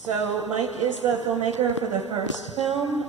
So Mike is the filmmaker for the first film.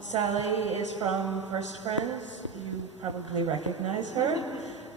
Sally is from First Friends. You probably recognize her.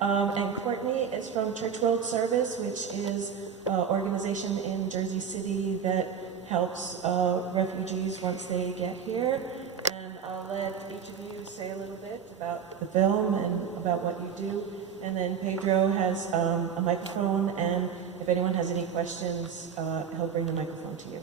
And Courtney is from Church World Service, which is an organization in Jersey City that helps refugees once they get here. And I'll let each of you say a little bit about the film and about what you do. And then Pedro has a microphone, and if anyone has any questions, he'll bring the microphone to you.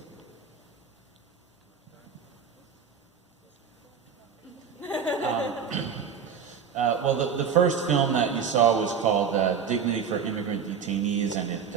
Well, the first film that you saw was called Dignity for Immigrant Detainees, and it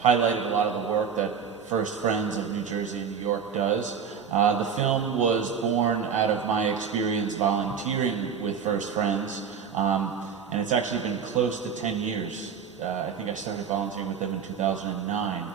highlighted a lot of the work that First Friends of New Jersey and New York does. The film was born out of my experience volunteering with First Friends, and it's actually been close to 10 years. I think I started volunteering with them in 2009.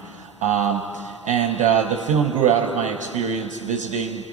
The film grew out of my experience visiting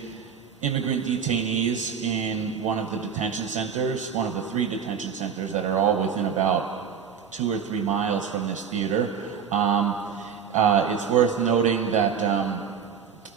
immigrant detainees in one of the detention centers, one of the 3 detention centers that are all within about 2 or 3 miles from this theater. It's worth noting that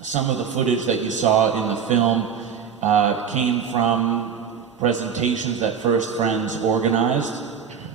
some of the footage that you saw in the film came from presentations that First Friends organized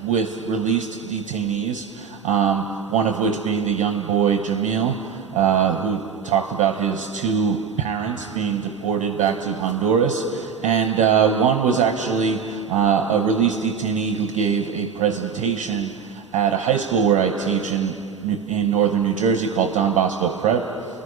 with released detainees, one of which being the young boy Jamil, who talked about his 2 parents being deported back to Honduras, and one was actually a released detainee who gave a presentation at a high school where I teach in northern New Jersey called Don Bosco Prep.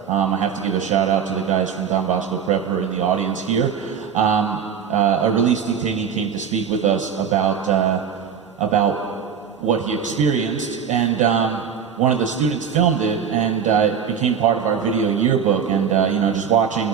I have to give a shout out to the guys from Don Bosco Prep who are in the audience here. A released detainee came to speak with us about what he experienced, and one of the students filmed it, and it became part of our video yearbook. And just watching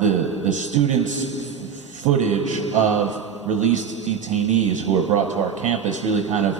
the students' footage of released detainees who were brought to our campus really kind of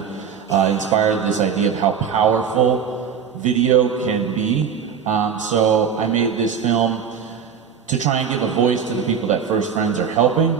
inspired this idea of how powerful video can be. So I made this film to try and give a voice to the people that First Friends are helping,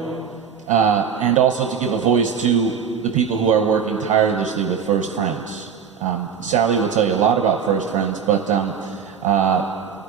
and also to give a voice to the people who are working tirelessly with First Friends. Sally will tell you a lot about First Friends, but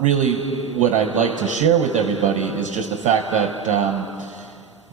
really what I'd like to share with everybody is just the fact that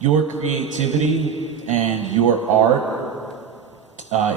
your creativity and your art,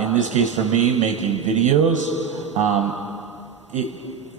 in this case for me, making videos, it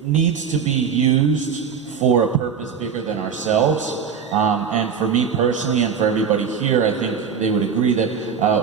needs to be used for a purpose bigger than ourselves. And for me personally, and for everybody here, I think they would agree that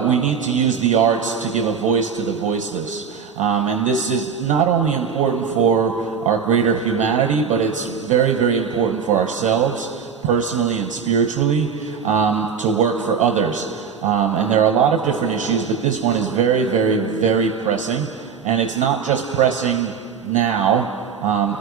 we need to use the arts to give a voice to the voiceless. And this is not only important for our greater humanity, but it's very, very important for ourselves, personally and spiritually, to work for others. And there are a lot of different issues, but this one is very, very, very pressing. And it's not just pressing now.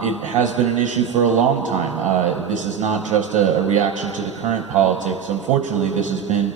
It has been an issue for a long time. This is not just a reaction to the current politics. Unfortunately, this has been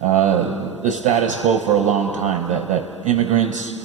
the status quo for a long time, that immigrants,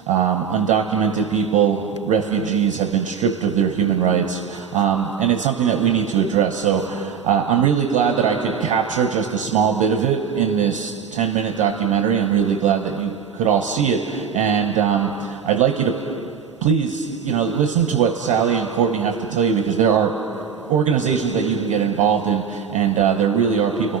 undocumented people, refugees have been stripped of their human rights. And it's something that we need to address. So I'm really glad that I could capture just a small bit of it in this 10-minute documentary. I'm really glad that you could all see it. And I'd like you to please, listen to what Sally and Courtney have to tell you, because there are organizations that you can get involved in, and there really are people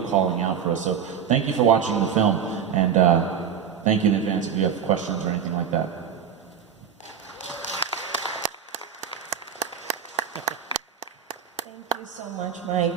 calling out for us. So thank you for watching the film, and thank you in advance if you have questions or anything like that. Thank you so much, Mike.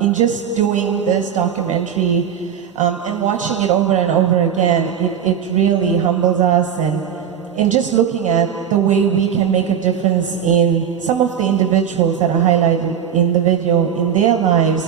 In just doing this documentary and watching it over and over again, it really humbles us, and in just looking at the way we can make a difference in some of the individuals that are highlighted in the video, in their lives,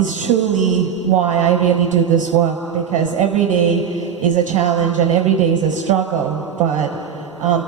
is truly why I really do this work, because every day is a challenge and every day is a struggle, but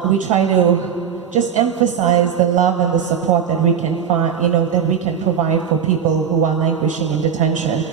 we try to just emphasize the love and the support that we can find, that we can provide for people who are languishing in detention.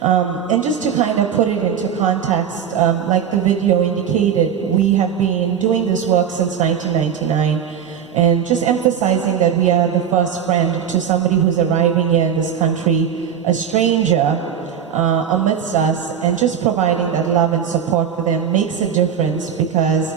And just to kind of put it into context, like the video indicated, we have been doing this work since 1999, and just emphasizing that we are the first friend to somebody who's arriving here in this country, a stranger amidst us, and just providing that love and support for them makes a difference, because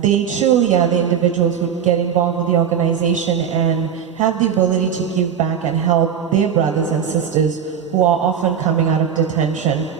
they truly are the individuals who get involved with the organization and have the ability to give back and help their brothers and sisters who are often coming out of detention.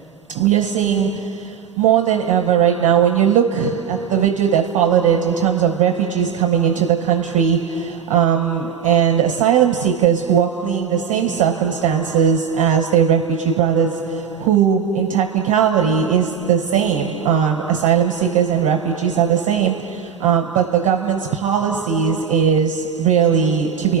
We are seeing more than ever right now, when you look at the video that followed it in terms of refugees coming into the country and asylum seekers who are fleeing the same circumstances as their refugee brothers, who in technicality is the same. Asylum seekers and refugees are the same, but the government's policies is really to be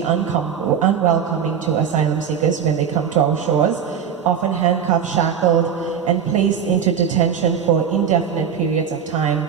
unwelcoming to asylum seekers when they come to our shores, often handcuffed, shackled, and placed into detention for indefinite periods of time.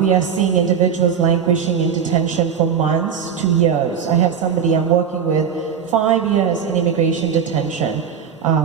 We are seeing individuals languishing in detention for months to years. I have somebody I'm working with 5 years in immigration detention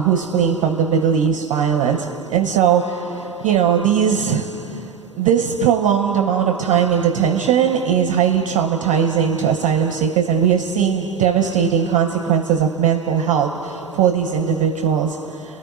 who's fleeing from the Middle East violence. And so, you know, this prolonged amount of time in detention is highly traumatizing to asylum seekers, and we are seeing devastating consequences of mental health for these individuals.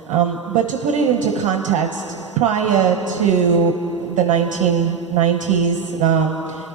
But to put it into context, prior to the 1990s,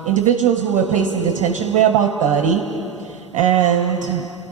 individuals who were placed in detention were about 30, and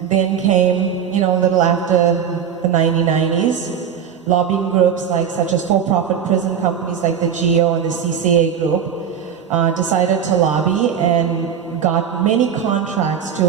then came, you know, a little after the 1990s, lobbying groups such as for-profit prison companies like the GEO and the CCA group decided to lobby and got many contracts to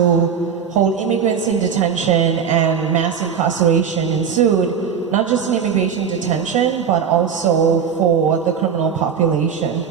hold immigrants in detention, and mass incarceration ensued, not just in immigration detention, but also for the criminal population.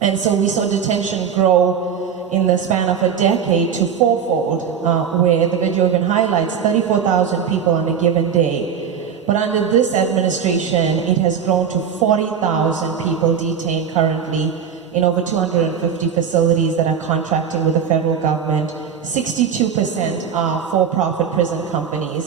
And so we saw detention grow in the span of a decade to fourfold, where the video even highlights 34,000 people on a given day. But under this administration, it has grown to 40,000 people detained currently in over 250 facilities that are contracting with the federal government. 62% are for-profit prison companies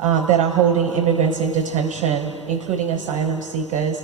that are holding immigrants in detention, including asylum seekers.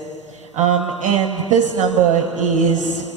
And this number is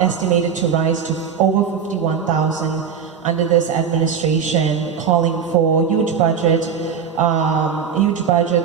estimated to rise to over 51,000 under this administration, calling for huge budget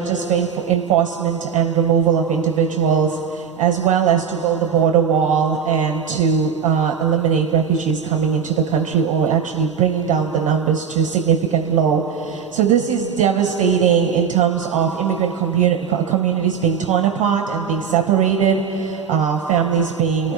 just for enforcement and removal of individuals, as well as to build the border wall and to eliminate refugees coming into the country, or actually bringing down the numbers to a significant low. So this is devastating in terms of immigrant communities being torn apart and being separated, families being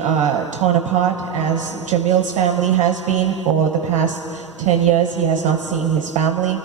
torn apart, as Jamil's family has been for the past 10 years. He has not seen his family.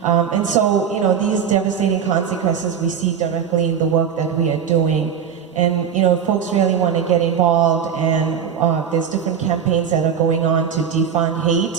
And so, you know, these devastating consequences we see directly in the work that we are doing. And, you know, folks really want to get involved, and there's different campaigns that are going on to defund hate,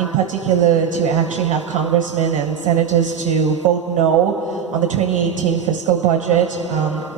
in particular to actually have congressmen and senators to vote no on the 2018 fiscal budget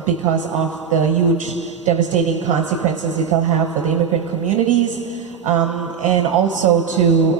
because of the huge devastating consequences it will have for the immigrant communities, and also to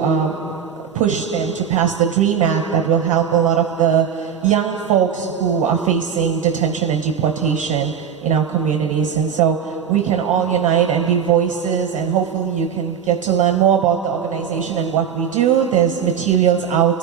push them to pass the DREAM Act that will help a lot of the young folks who are facing detention and deportation in our communities. And so we can all unite and be voices, and hopefully you can get to learn more about the organization and what we do. There's materials out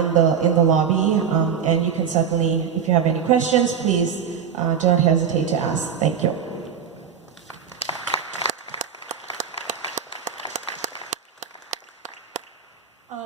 in the lobby, and you can certainly, if you have any questions, please do not hesitate to ask. Thank you.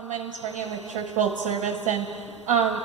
My name is Courtney. I'm with Church World Service, and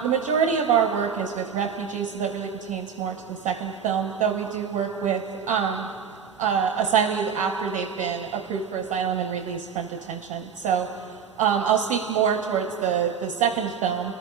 the majority of our work is with refugees, so that really pertains more to the second film, though we do work with asylees after they've been approved for asylum and released from detention. So I'll speak more towards the second film.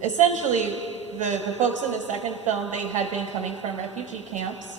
Essentially, the folks in the second film, they had been coming from refugee camps.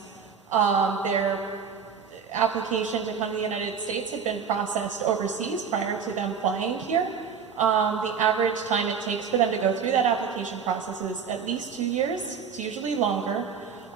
Their application to come to the United States had been processed overseas prior to them flying here. The average time it takes for them to go through that application process is at least 2 years. It's usually longer.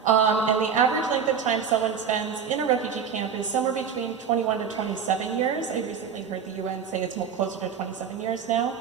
And the average length of time someone spends in a refugee camp is somewhere between 21 to 27 years. I recently heard the UN say it's more closer to 27 years now.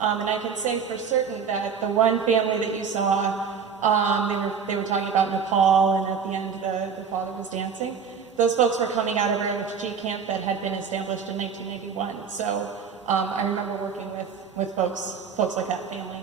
And I can say for certain that the one family that you saw, they were talking about Nepal, and at the end the father was dancing. Those folks were coming out of a refugee camp that had been established in 1991. So I remember working with folks like that family.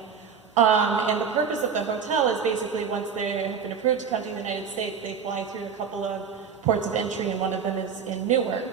And the purpose of the hotel is basically once they've been approved to come to the United States, they fly through a couple of ports of entry, and one of them is in Newark.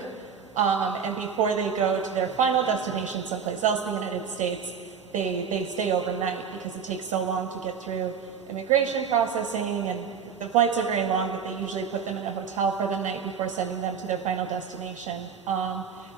And before they go to their final destination someplace else in the United States, they stay overnight because it takes so long to get through immigration processing, and the flights are very long, but they usually put them in a hotel for the night before sending them to their final destination,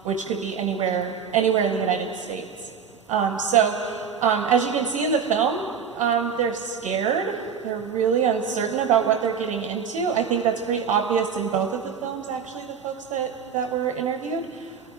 which could be anywhere in the United States. As you can see in the film, they're scared. They're really uncertain about what they're getting into. I think that's pretty obvious in both of the films, actually, the folks that were interviewed.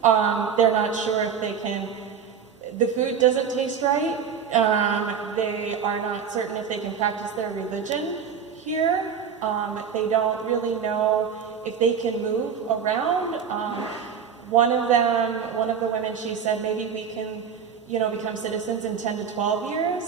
They're not sure if they can, the food doesn't taste right. They are not certain if they can practice their religion here. They don't really know if they can move around. One of the women, she said, maybe we can, become citizens in 10 to 12 years,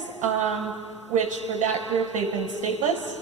which for that group, they've been stateless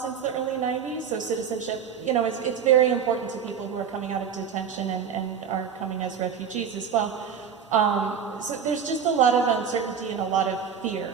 since the early 90s. So citizenship, it's very important to people who are coming out of detention and are coming as refugees as well. So there's just a lot of uncertainty and a lot of fear.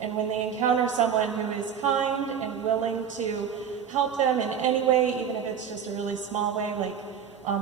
And when they encounter someone who is kind and willing to help them in any way, even if it's just a really small way, like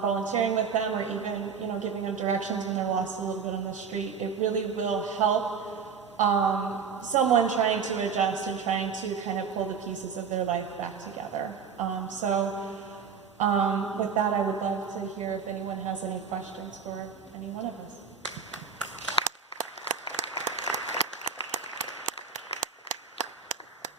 volunteering with them, or even giving them directions when they're lost a little bit on the street, it really will help someone trying to adjust and trying to kind of pull the pieces of their life back together. With that, I would love to hear if anyone has any questions for any one of us.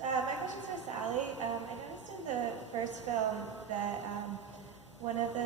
My question's for Sally. I noticed in the first film that one of the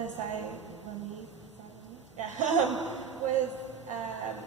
was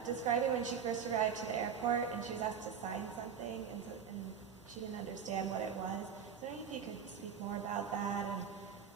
describing when she first arrived to the airport and she was asked to sign something, and she didn't understand what it was. So I wonder if you could speak more about that and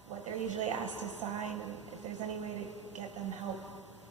what they're usually asked to sign, and if there's any way to get them help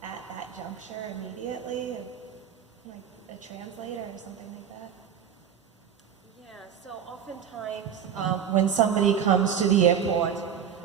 at that juncture immediately, like a translator or something like that. Yeah, so oftentimes when somebody comes to the airport,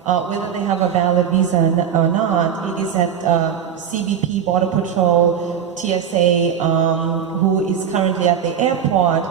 whether they have a valid visa or not, it is at CBP, Border Patrol, TSA, who is currently at the airport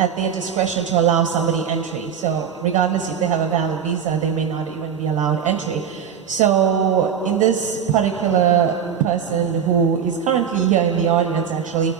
at their discretion to allow somebody entry. So regardless if they have a valid visa, they may not even be allowed entry. So in this particular person who is currently here in the audience actually,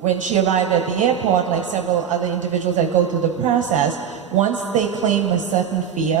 when she arrived at the airport, like several other individuals that go through the process, once they claim a certain fear,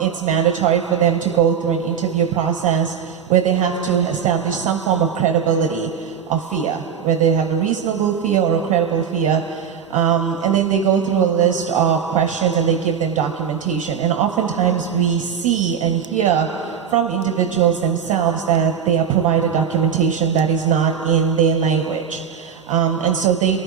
it's mandatory for them to go through an interview process where they have to establish some form of credibility of fear, whether they have a reasonable fear or a credible fear. And then they go through a list of questions and they give them documentation. And oftentimes we see and hear from individuals themselves that they are provided documentation that is not in their language. And so they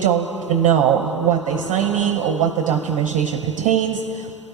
don't know what they're signing or what the documentation pertains.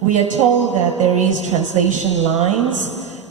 We are told that there is translation lines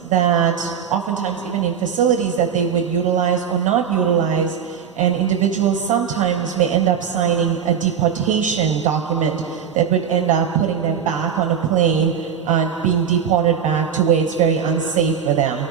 that oftentimes even in facilities that they would utilize or not utilize, and individuals sometimes may end up signing a deportation document that would end up putting them back on a plane and being deported back to where it's very unsafe for them.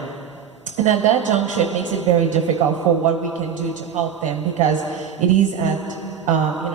And at that juncture, it makes it very difficult for what we can do to help them, because it is at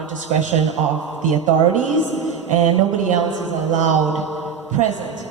discretion of the authorities, and nobody else is allowed present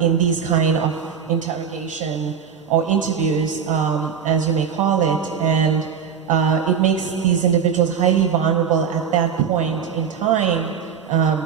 in these kind of interrogation or interviews, as you may call it, and it makes these individuals highly vulnerable at that point in time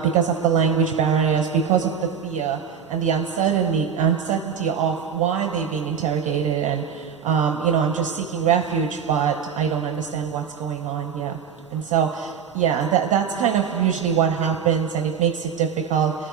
because of the language barriers, because of the fear and the uncertainty of why they're being interrogated, and I'm just seeking refuge, but I don't understand what's going on here. And so, yeah, that's kind of usually what happens, and it makes it difficult.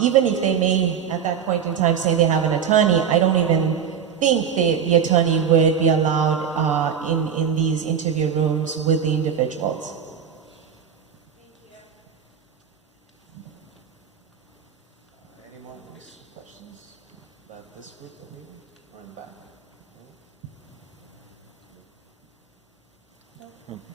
Even if they may, at that point in time, say they have an attorney, I don't even think the attorney would be allowed in these interview rooms with the individuals. This group of you are in the back.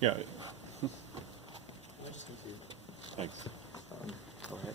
Yeah. Thanks. Go ahead.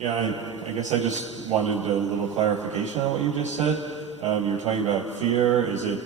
Yeah, I guess I just wanted a little clarification on what you just said. You were talking about fear. Is it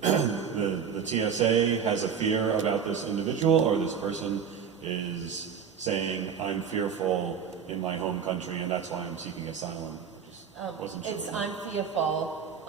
the TSA has a fear about this individual, or this person is saying, I'm fearful in my home country and that's why I'm seeking asylum? Just wasn't sure. I'm fearful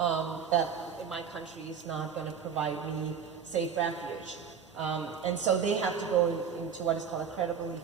that my country is not going to provide me safe refuge. And so they have to go into what is called a credible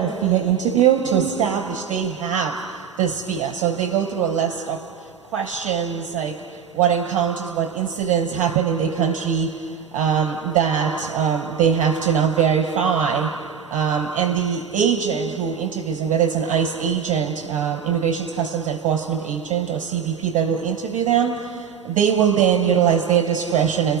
fear interview to establish they have this fear. So they go through a list of questions like what encounters, what incidents happen in their country that they have to now verify. And the agent who interviews them, whether it's an ICE agent, Immigration Customs Enforcement agent, or CBP that will interview them, they will then utilize their discretion and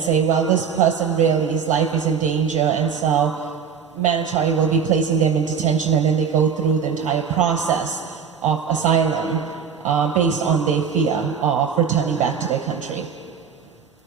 say, well, this person really, his life is in danger, and so mandatory will be placing them in detention, and then they go through the entire process of asylum based on their fear of returning back to their country.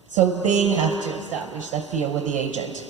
So they have to establish that fear with the agent,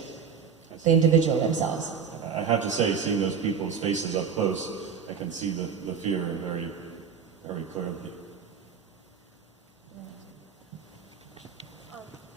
the individual themselves. I have to say, seeing those people's faces up close, I can see the fear very, very clearly.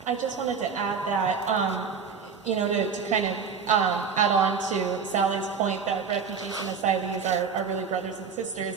I just wanted to add that, you know, to kind of add on to Sally's point that refugees and asylees are really brothers and sisters.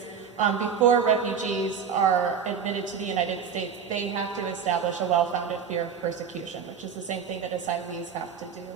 Before refugees are admitted to the United States, they have to establish a well-founded fear of persecution, which is the same thing that asylees have to do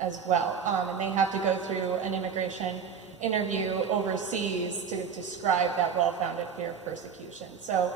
as well. And they have to go through an immigration interview overseas to describe that well-founded fear of persecution. So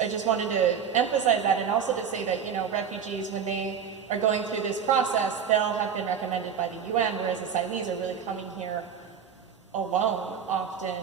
I just wanted to emphasize that, and also to say that, you know, refugees, when they are going through this process, they'll have been recommended by the UN, whereas asylees are really coming here alone often.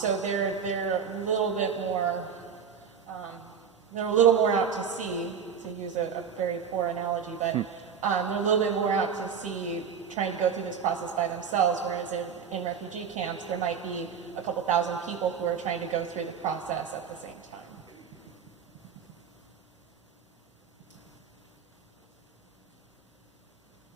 So they're a little bit more, they're a little more out to sea, to use a very poor analogy, but they're a little bit more out to sea trying to go through this process by themselves, whereas in refugee camps, there might be a couple thousand people who are trying to go through the process at the same time.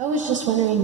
I was just wondering,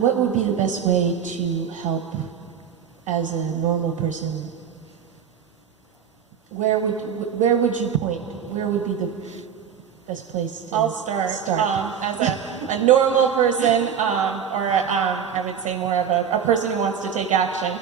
what would be the best way to help as a normal person? Where would you point? Where would be the best place to I'll start. As a normal person, or I would say more of a person who wants to take action,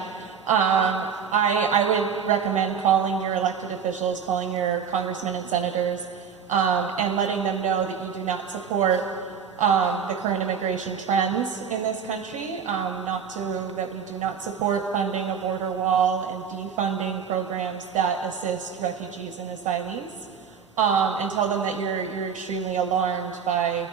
I would recommend calling your elected officials, calling your congressmen and senators, and letting them know that you do not support the current immigration trends in this country, that we do not support funding a border wall and defunding programs that assist refugees and asylees, and tell them that you're extremely alarmed by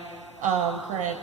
current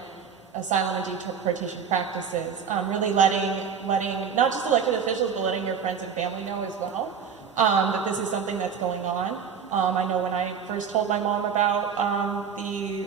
asylum and deportation practices. Really letting not just elected officials, but letting your friends and family know as well that this is something that's going on. I know when I first told my mom about the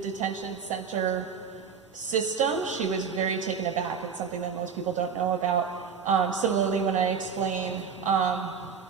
detention center system, she was very taken aback. It's something that most people don't know about. Similarly, when I explain,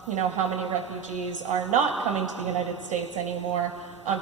you know, how many refugees are not coming to the United States anymore,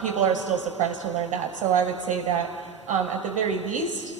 people are still surprised to learn that. So I would say that, at the very least,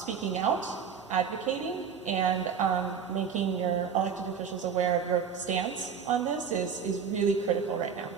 speaking out, advocating, and making your elected officials aware of your stance on this is really critical right now.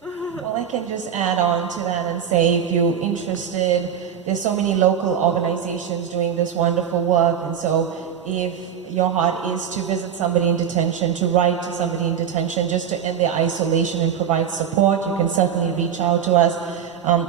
Well, I can just add on to that and say, if you're interested, there's so many local organizations doing this wonderful work, and so if your heart is to visit somebody in detention, to write to somebody in detention, just to end their isolation and provide support, you can certainly reach out to us.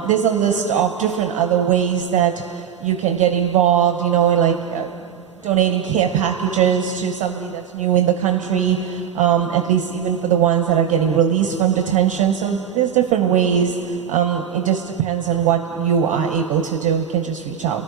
There's a list of different other ways that you can get involved, you know, like donating care packages to somebody that's new in the country, at least even for the ones that are getting released from detention. So there's different ways. It just depends on what you are able to do. You can just reach out.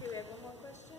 Do we have one more question?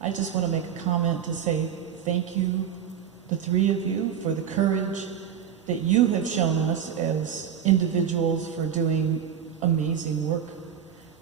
I just want to make a comment to say thank you, the three of you, for the courage that you have shown us as individuals for doing amazing work.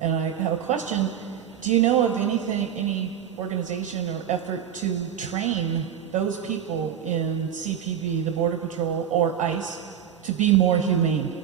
And I have a question. Do you know of any organization or effort to train those people in CPB, the Border Patrol, or ICE to be more humane?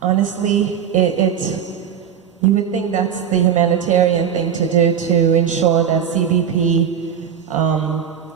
Honestly, you would think that's the humanitarian thing to do, to ensure that CBP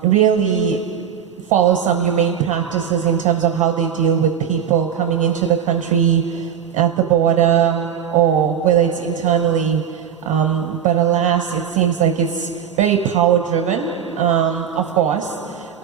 really follow some humane practices in terms of how they deal with people coming into the country at the border, or whether it's internally. But alas, it seems like it's very power-driven, of course.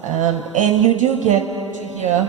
And you do get to hear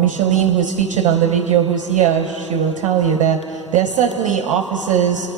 McLean, who's featured on the video, who's here, she will tell you that there are certainly officers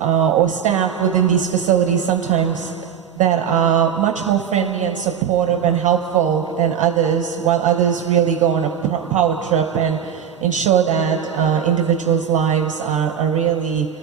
or staff within these facilities sometimes that are much more friendly and supportive and helpful than others, while others really go on a power trip and ensure that individuals' lives are really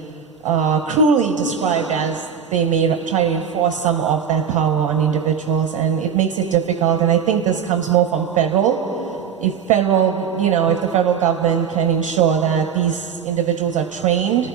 cruelly described as they may try to enforce some of that power on individuals, and it makes it difficult. And I think this comes more from federal. If the federal government can ensure that these individuals are trained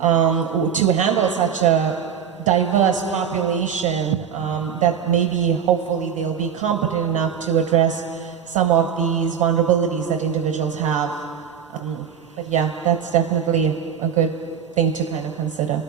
to handle such a diverse population, that maybe, hopefully, they'll be competent enough to address some of these vulnerabilities that individuals have. But yeah, that's definitely a good thing to kind of consider.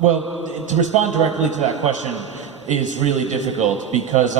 Well, to respond directly to that question is really difficult because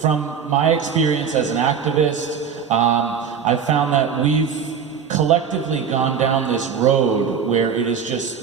from my experience as an activist, I've found that we've collectively gone down this road where it is just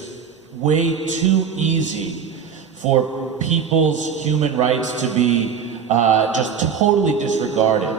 way too easy for people's human rights to be just totally disregarded.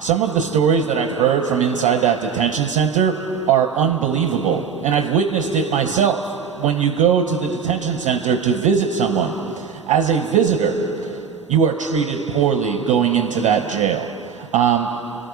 Some of the stories that I've heard from inside that detention center are unbelievable, and I've witnessed it myself. When you go to the detention center to visit someone, as a visitor, you are treated poorly going into that jail.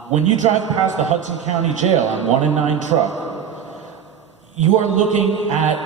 When you drive past the Hudson County Jail on 1 and 9 truck, you are looking at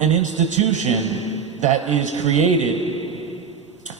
an institution that is created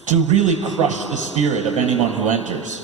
to really crush the spirit of anyone who enters.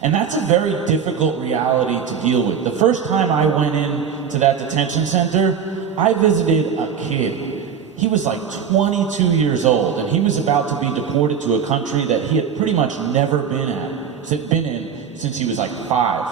And that's a very difficult reality to deal with. The first time I went into that detention center, I visited a kid. He was like 22 years old, and he was about to be deported to a country that he had pretty much never been in since he was like 5.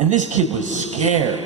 And this kid was scared.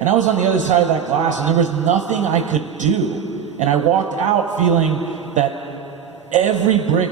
And I was on the other side of that glass, and there was nothing I could do. And I walked out feeling that every brick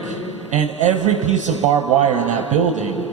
and every piece of barbed wire in that building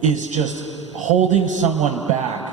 is just holding someone back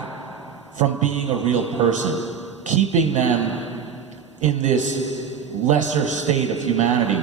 from being a real person, keeping them in this lesser state of humanity.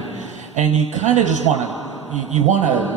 And you kind of just want to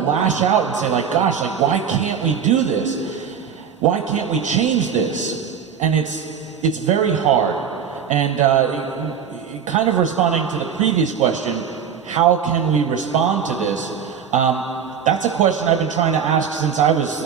lash out and say, like, gosh, like, why can't we do this? Why can't we change this? And it's very hard. And kind of responding to the previous question, how can we respond to this? That's a question I've been trying to ask since I was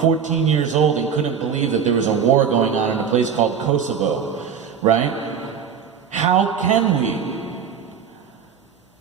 14 years old and couldn't believe that there was a war going on in a place called Kosovo, right? How can we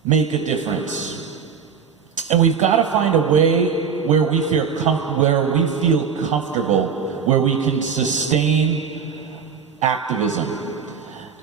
make a difference? And we've got to find a way where we feel comfortable, where we can sustain activism.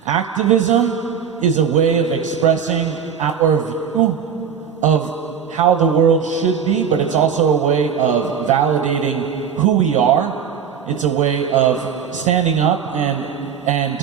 Activism is a way of expressing our view of how the world should be, but it's also a way of validating who we are. It's a way of standing up and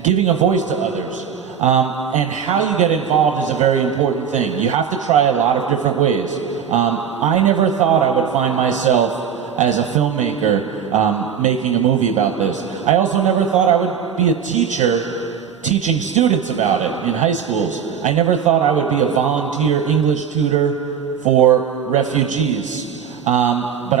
giving a voice to others. And how you get involved is a very important thing. You have to try a lot of different ways. I never thought I would find myself as a filmmaker making a movie about this. I also never thought I would be a teacher teaching students about it in high schools. I never thought I would be a volunteer English tutor for refugees. But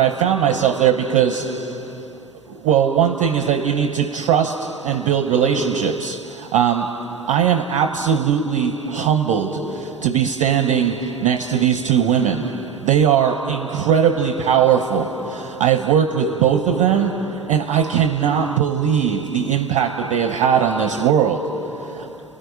I found myself there because, well, one thing is that you need to trust and build relationships. I am absolutely humbled to be standing next to these two women. They are incredibly powerful. I have worked with both of them, and I cannot believe the impact that they have had on this world.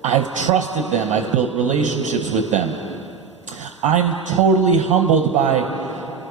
I've trusted them, I've built relationships with them. I'm totally humbled by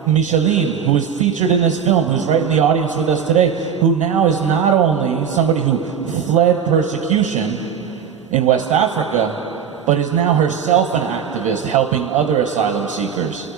McLean, who was featured in this film, who's right in the audience with us today, who now is not only somebody who fled persecution in West Africa, but is now herself an activist helping other asylum seekers.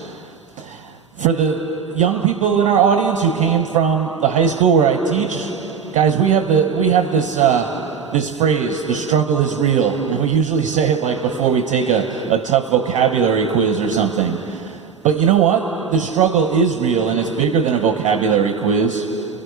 For the young people in our audience who came from the high school where I teach, guys, we have this phrase, the struggle is real, and we usually say it like before we take a tough vocabulary quiz or something. But you know what? The struggle is real, and it's bigger than a vocabulary quiz.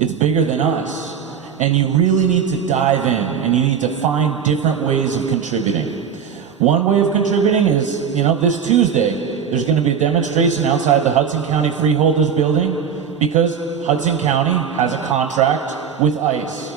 It's bigger than us. And you really need to dive in, and you need to find different ways of contributing. One way of contributing is, this Tuesday, there's going to be a demonstration outside the Hudson County Freeholders Building because Hudson County has a contract with ICE,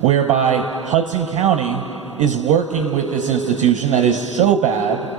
whereby Hudson County is working with this institution that is so bad,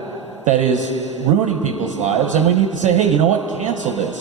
that is ruining people's lives, and we need to say, hey, you know what, cancel this.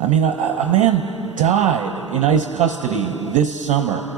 I mean, a man died in ICE custody this summer.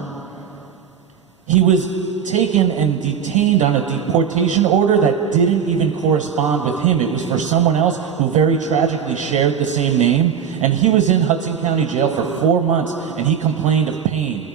He was taken and detained on a deportation order that didn't even correspond with him. It was for someone else who very tragically shared the same name, and he was in Hudson County Jail for 4 months, and he complained of pain.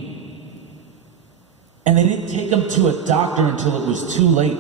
And they didn't take him to a doctor until it was too late.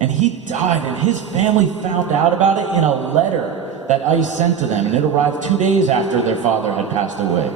And he died, and his family found out about it in a letter that ICE sent to them, and it arrived 2 days after their father had passed away.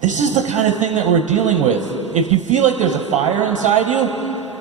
This is the kind of thing that we're dealing with. If you feel like there's a fire inside you,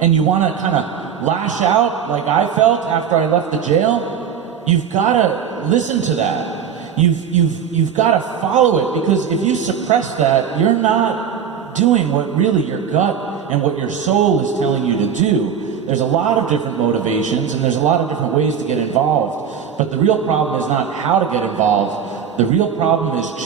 and you want to kind of lash out like I felt after I left the jail, you've got to listen to that. You've got to follow it, because if you suppress that, you're not doing what really your gut and what your soul is telling you to do. There's a lot of different motivations, and there's a lot of different ways to get involved. But the real problem is not how to get involved. The real problem is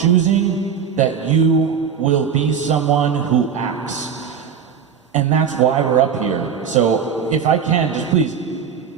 choosing that you will be someone who acts. And that's why we're up here. So if I can, just please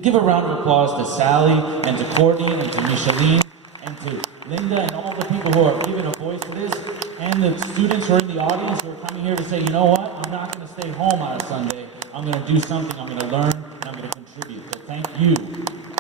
give a round of applause to Sally and to Courtney and to McLean and to Linda and all the people who are giving a voice to this, and the students who are in the audience who are coming here to say, you know what, I'm not going to stay home on a Sunday. I'm going to do something, I'm going to learn, and I'm going to contribute. So thank you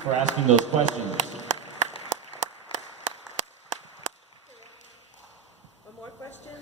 for asking those questions. One more question?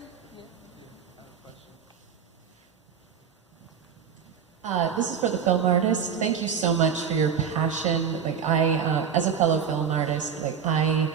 This is for the film artist. Thank you so much for your passion. As a fellow film artist, I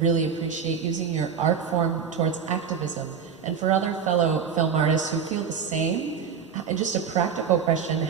really appreciate using your art form towards activism. And for other fellow film artists who feel the same, just a practical question,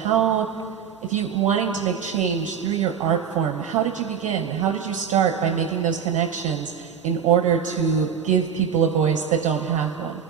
if you wanting to make change through your art form, how did you begin? How did you start by making those connections in order to give people a voice that don't have one?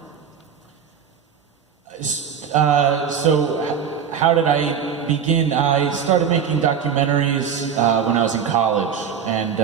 So how did I begin? I started making documentaries when I was in college, and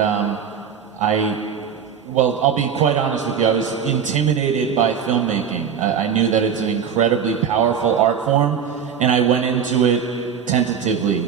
I'll be quite honest with you, I was intimidated by filmmaking. I knew that it's an incredibly powerful art form, and I went into it tentatively,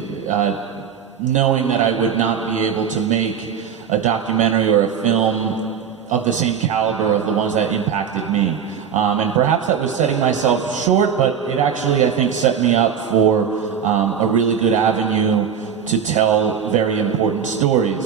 knowing that I would not be able to make a documentary or a film of the same caliber of the ones that impacted me. And perhaps that was setting myself short, but it actually, I think, set me up for a really good avenue to tell very important stories.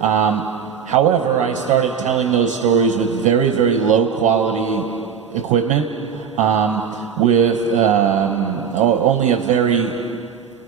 However, I started telling those stories with very, very low quality equipment, with only a very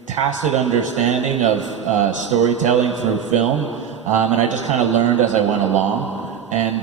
tacit understanding of storytelling through film, and I just kind of learned as I went along, and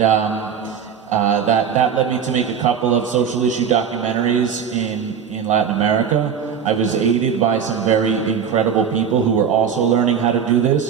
that led me to make a couple of social issue documentaries in Latin America. I was aided by some very incredible people who were also learning how to do this.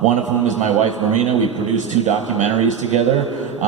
One of whom is my wife, Marina. We produced 2 documentaries together,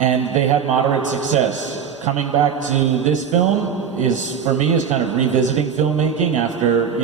and they had moderate success. Coming back to this film for me, is kind of revisiting filmmaking after,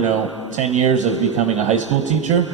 10 years of becoming a high school teacher.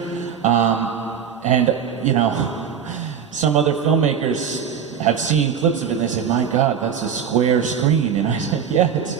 Some other filmmakers have seen clips of it and they say, my God, that's a square screen. And I said, yeah, it's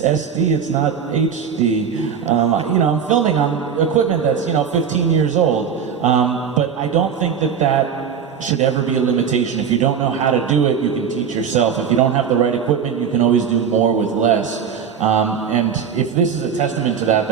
SD, it's not HD. I'm filming on equipment that's, 15 years old. But I don't think that should ever be a limitation. If you don't know how to do it, you can teach yourself. If you don't have the right equipment, you can always do more with less. And if this is a testament to that,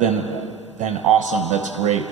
then awesome, that's great.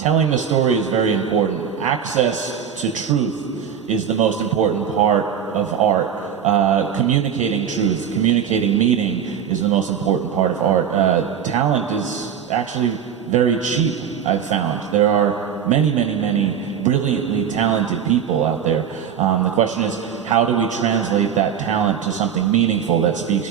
telling the story is very important. Access to truth is the most important part of art. Communicating truth, communicating meaning is the most important part of art. Talent is actually very cheap, I've found. There are many, many, many brilliantly talented people out there. The question is, how do we translate that talent to something meaningful that speaks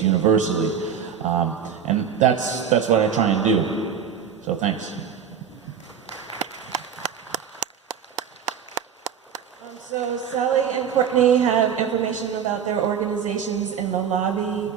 universally? And that's what I try and do. So thanks. So Sally and Courtney have information about their organizations in the lobby.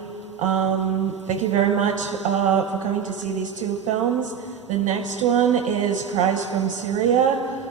Thank you very much for coming to see these two films. The next one is Cries from Syria.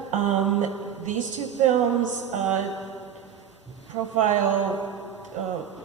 These two films profile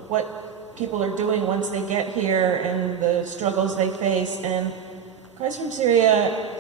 what people are doing once they get here and the struggles they face. And Cries from Syria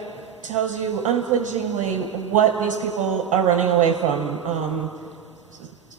tells you unflinchingly what these people are running away from.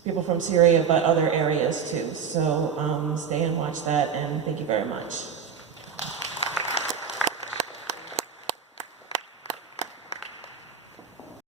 People from Syria, but other areas too. So stay and watch that, and thank you very much.